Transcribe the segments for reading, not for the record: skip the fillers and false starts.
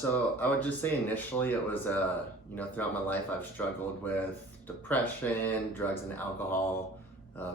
So I would just say initially it was, throughout my life I've struggled with depression, drugs and alcohol,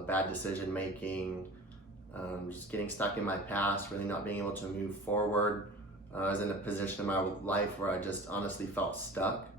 bad decision making, just getting stuck in my past, really not being able to move forward. I was in a position in my life where I just honestly felt stuck.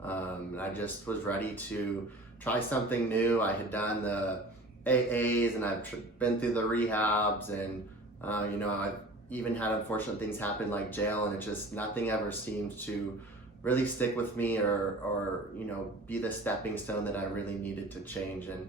And I just was ready to try something new. I had done the AAs and I've been through the rehabs, and I've even had unfortunate things happen like jail, and it just nothing ever seemed to really stick with me or be the stepping stone that I really needed to change. And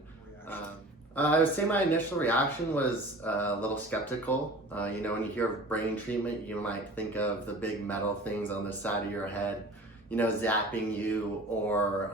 I would say my initial reaction was a little skeptical. When you hear of brain treatment, you might think of the big metal things on the side of your head, zapping you, or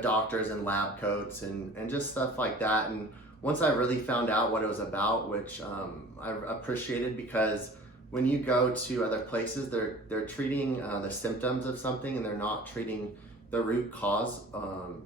doctors in lab coats and just stuff like that. And once I really found out what it was about, which I appreciated, because when you go to other places, they're treating the symptoms of something, and they're not treating the root cause.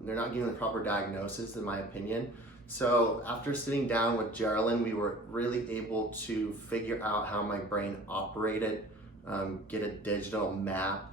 They're not giving the proper diagnosis, in my opinion. So after sitting down with Geraldine, we were really able to figure out how my brain operated, get a digital map,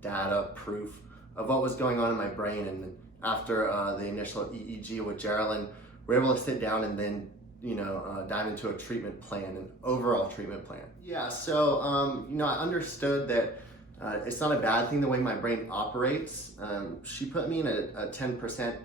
data, proof of what was going on in my brain. And after the initial EEG with Geraldine, we're able to sit down and then dive into a treatment plan, an overall treatment plan. Yeah, so I understood that it's not a bad thing the way my brain operates. She put me in a 10%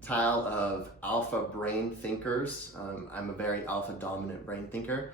tile of alpha brain thinkers. I'm a very alpha dominant brain thinker,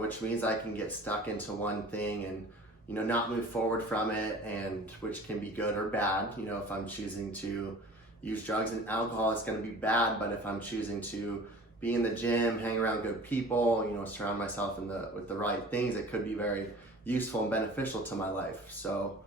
which means I can get stuck into one thing and not move forward from it, and which can be good or bad. If I'm choosing to use drugs and alcohol, it's going to be bad. But if I'm choosing to be in the gym, hang around good people, surround myself with the right things, it could be very useful and beneficial to my life. So,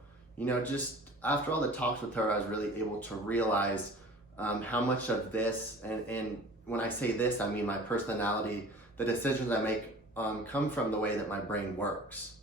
just after all the talks with her, I was really able to realize how much of this, and when I say this, I mean my personality, the decisions I make come from the way that my brain works.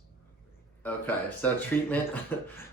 Okay, so treatment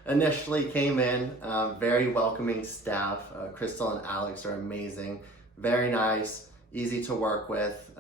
initially came in, very welcoming staff. Crystal and Alex are amazing, very nice, easy to work with.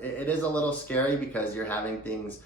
It is a little scary because you're having things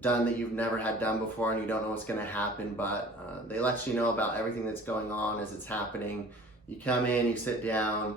done that you've never had done before, and you don't know what's going to happen, but they let you know about everything that's going on as it's happening. You come in, you sit down,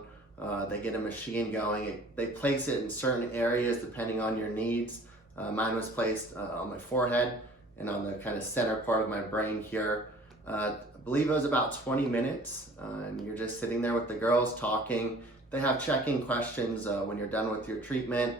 they get a machine going. They place it in certain areas depending on your needs. Mine was placed on my forehead and on the kind of center part of my brain here. I believe it was about 20 minutes, and you're just sitting there with the girls talking. They have check-in questions when you're done with your treatment,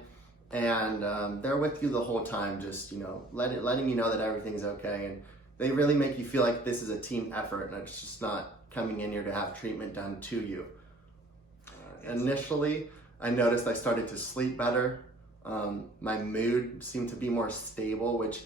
and they're with you the whole time, just letting you know that everything's okay. And they really make you feel like this is a team effort, and it's just not coming in here to have treatment done to you. Initially, I noticed I started to sleep better. My mood seemed to be more stable, which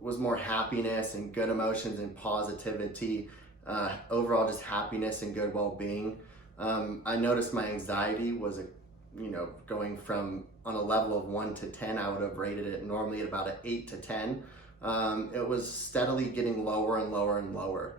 was more happiness and good emotions and positivity, overall just happiness and good well-being. I noticed my anxiety was going from, on a level of 1 to 10, I would have rated it normally at about an 8 to 10. It was steadily getting lower and lower and lower.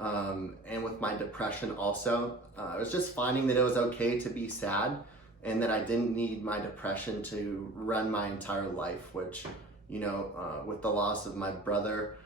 And with my depression also, I was just finding that it was okay to be sad, and that I didn't need my depression to run my entire life, which, with the loss of my brother,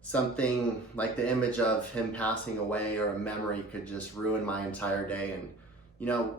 something like the image of him passing away or a memory could just ruin my entire day. And,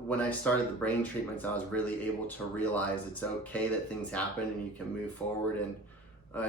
when I started the brain treatments, I was really able to realize it's okay that things happen and you can move forward and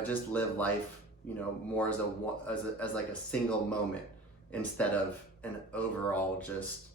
just live life, more as like a single moment instead of an overall just,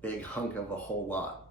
big hunk of a whole lot.